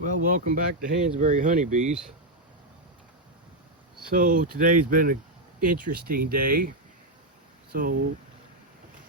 Well, welcome back to Hansberry Honeybees. So today's been an interesting day. So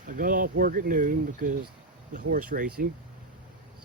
I got off work at noon because the horse racing.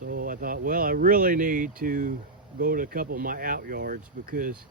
So I thought, well, I really need to go to a couple of my out yards because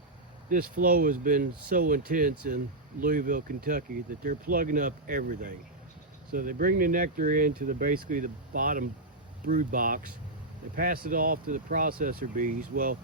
this flow has been so intense in Louisville, Kentucky that they're plugging up everything. So they bring the nectar into basically the bottom brood box. They pass it off to the processor bees. Well,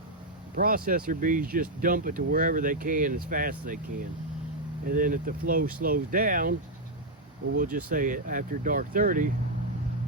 the processor bees just dump it to wherever they can as fast as they can. And then if the flow slows down, or we'll just say after dark 30,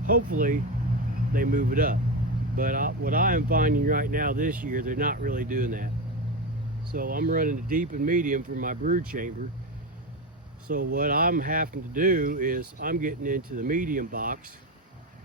hopefully they move it up. But what I am finding right now this year, they're not really doing that. So I'm running the deep and medium for my brood chamber. So what I'm having to do is I'm getting into the medium box,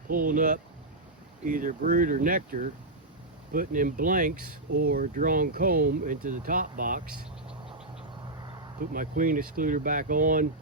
pulling up either brood or nectar, putting in blanks or drawn comb into the top box, put my queen excluder back on,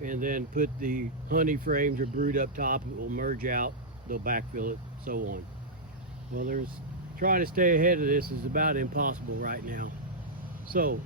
and then put the honey frames or brood up top. It will merge out, they'll backfill it, so on. Well, trying to stay ahead of this is about impossible right now. So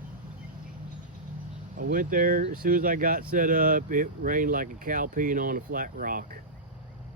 I went there. As soon as I got set up, it rained like a cow peeing on a flat rock.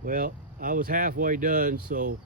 Well, I was halfway done, so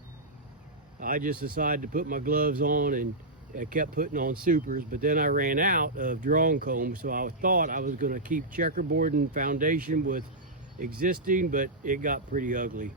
I just decided to put my gloves on, and I kept putting on supers, but then I ran out of drawn comb, so I thought I was going to keep checkerboarding foundation with existing, but it got pretty ugly.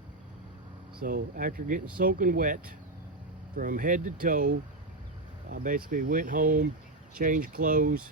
So after getting soaking wet from head to toe, I basically went home, changed clothes.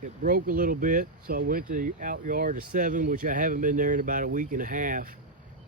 It broke a little bit, so I went to the out yard of 7, which I haven't been there in about a week and a half.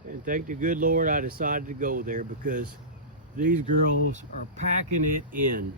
And thank the good Lord I decided to go there because these girls are packing it in.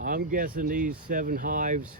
I'm guessing these 7 hives,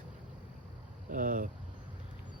I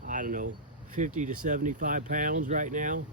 don't know, 50 to 75 pounds right now.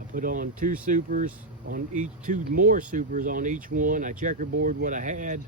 I put on 2 supers on each, 2 more supers on each one. I checkerboard what I had,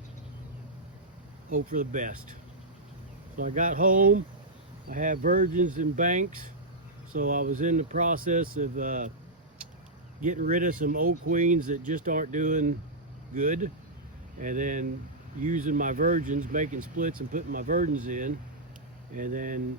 hope for the best. So I got home, I have virgins and banks, so I was in the process of getting rid of some old queens that just aren't doing good, and then using my virgins, making splits and putting my virgins in. And then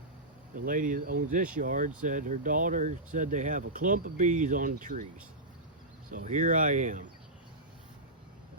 the lady that owns this yard said her daughter said they have a clump of bees on the trees. So here I am.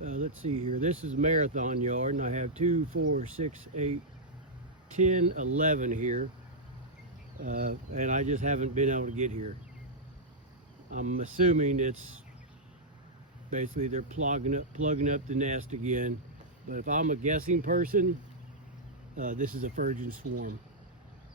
Let's see here, this is a marathon yard, and I have 2, 4, 6, 8, 10, 11 here, and I just haven't been able to get here. I'm assuming it's basically they're plugging up the nest again, but if I'm a guessing person, this is a virgin swarm.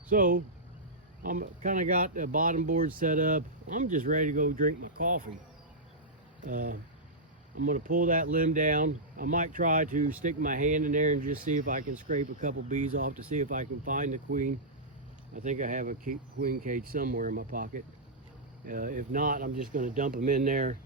So I'm kind of got a bottom board set up. I'm just ready to go drink my coffee. I'm going to pull that limb down. I might try to stick my hand in there and just see if I can scrape a couple bees off to see if I can find the queen. I think I have a queen cage somewhere in my pocket. If not, I'm just going to dump them in there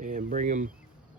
and bring them.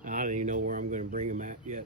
I don't even know where I'm going to bring them at yet.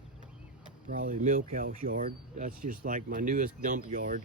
Probably milk house yard. That's just like my newest dump yard.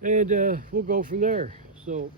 And we'll go from there. So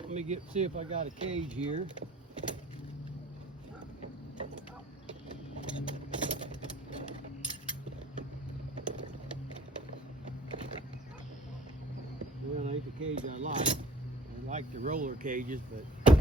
let me see if I got a cage here. Well, ain't the cage I like. I like the roller cages, but I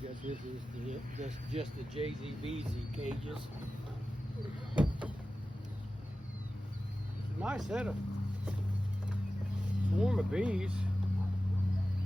guess this is just the JZBZ cages. It's a nice set of swarm of bees.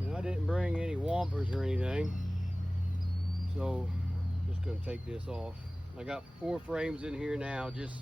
And I didn't bring any wampers or anything, so I'm just going to take this off. I got 4 frames in here now just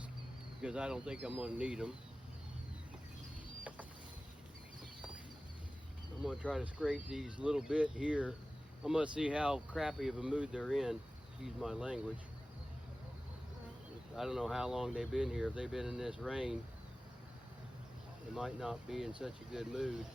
because I don't think I'm going to need them. I'm going to try to scrape these little bit here. I'm going to see how crappy of a mood they're in, excuse my language. I don't know how long they've been here. If they've been in this rain, they might not be in such a good mood.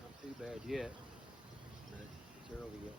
Not too bad yet. It's early yet.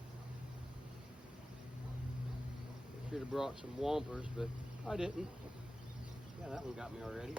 Should have brought some wampers, but I didn't. Yeah, that one got me already.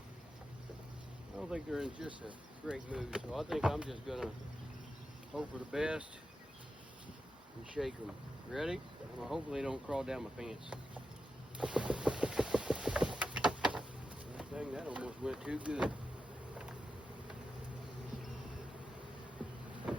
think they're in just a great mood. So I think I'm just gonna hope for the best and shake them. Ready? Well, hopefully they don't crawl down my pants. Dang, that almost went too good.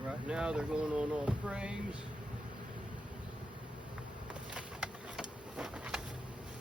Right now they're going on all the frames.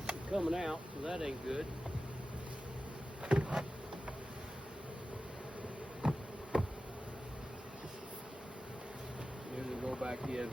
They're coming out, so that ain't good. Maybe they go back in.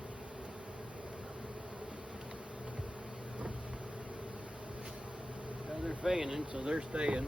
Now they're fanning, so they're staying.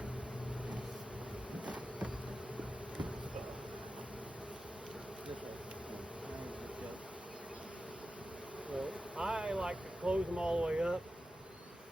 So I like to close them all the way up.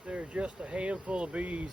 There's just a handful of bees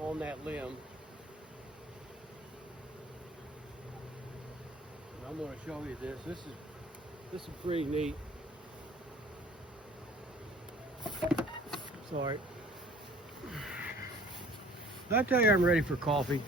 on that limb. And I'm going to show you this. This is pretty neat. Sorry. I tell you, I'm ready for coffee.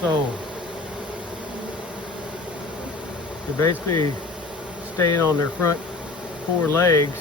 So they're basically staying on their front four legs.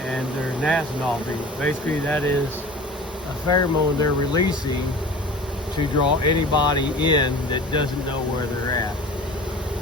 And they're nasonology. Basically, that is a pheromone they're releasing to draw anybody in that doesn't know where they're at.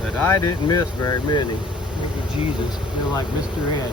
But I didn't miss very many. Look at Jesus. They're like Mr. Ed.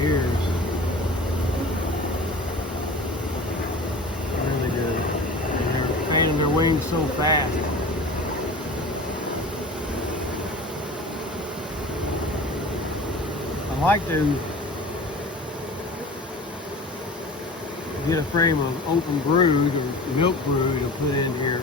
Here's really good. And they're fanning their wings so fast. I like to get a frame of open brood or milk brood and put in here,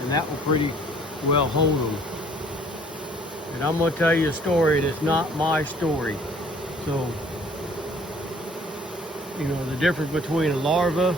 and that will pretty well hold them. And I'm going to tell you a story that's not my story. So, you know, the difference between a larva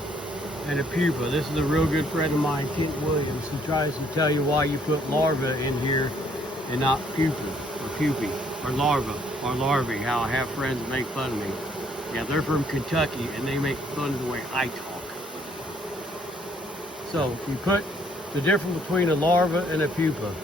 and a pupa. This is a real good friend of mine, Kent Williams, who tries to tell you why you put larva in here and not pupa or pupae or larva or larvae. How I have friends that make fun of me. Yeah, they're from Kentucky and they make fun of the way I talk. So you put the difference between a larva and a pupa.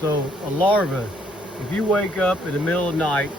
So a larva, if you wake up in the middle of the night,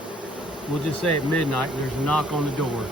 we'll just say at midnight, and there's a knock on the door,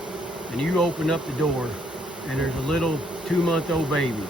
and you open up the door, and there's a little 2-month-old baby.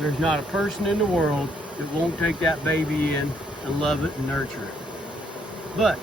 There's not a person in the world that won't take that baby in and love it and nurture it. But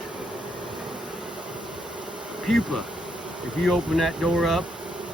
pupa, if you open that door up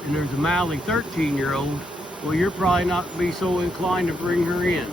and there's a mouthy 13-year-old, well, you're probably not going to be so inclined to bring her in.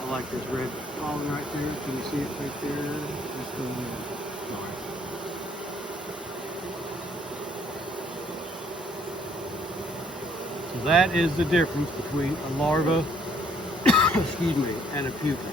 I like this red pollen right there. Can you see it right there? Let's go in. Sorry. So that is the difference between a larva, excuse me, and a pupa.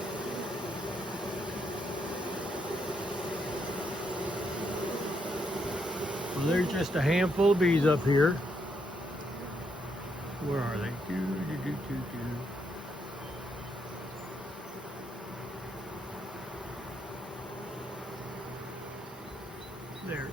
Well, there's just a handful of bees up here. Where are they? There.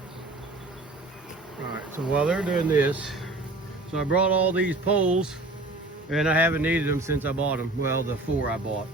All right, so while they're doing this, so I brought all these poles, and I haven't needed them since I bought them. Well, the 4 I bought.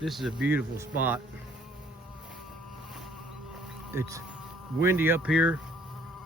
This is a beautiful spot. It's windy up here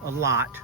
a lot,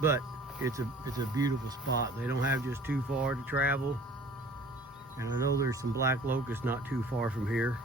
but it's a beautiful spot. They don't have just too far to travel, and I know there's some black locusts not too far from here.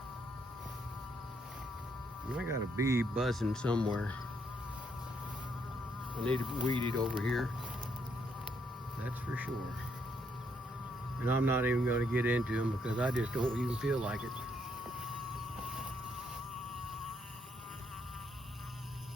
And I got a bee buzzing somewhere. I need to weed it over here, that's for sure. And I'm not even going to get into them because I just don't even feel like it.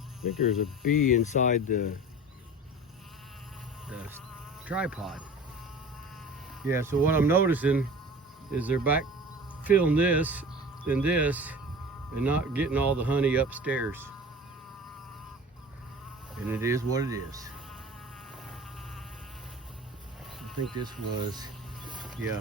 I think there's a bee inside the tripod. Yeah, so what I'm noticing is they're back filling this and this and not getting all the honey upstairs. And it is what it is. I think this was, yeah,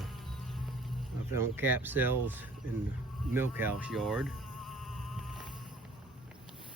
I found cap cells in the milk house yard.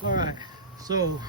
All right, so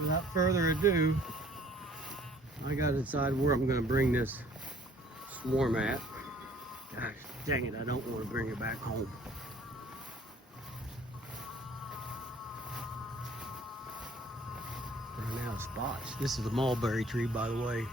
without further ado, I got to decide where I'm going to bring this swarm at. Gosh, dang it, I don't want to bring it back home. Running out of spots. This is a mulberry tree, by the way.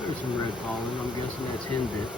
There's some red pollen. I'm guessing that's henbit.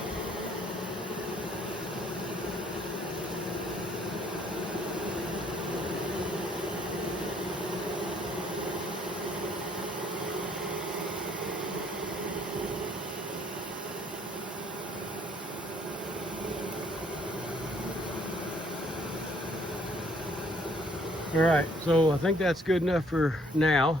All right, so I think that's good enough for now.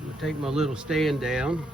I'm gonna take my little stand down.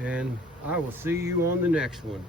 And I will see you on the next one.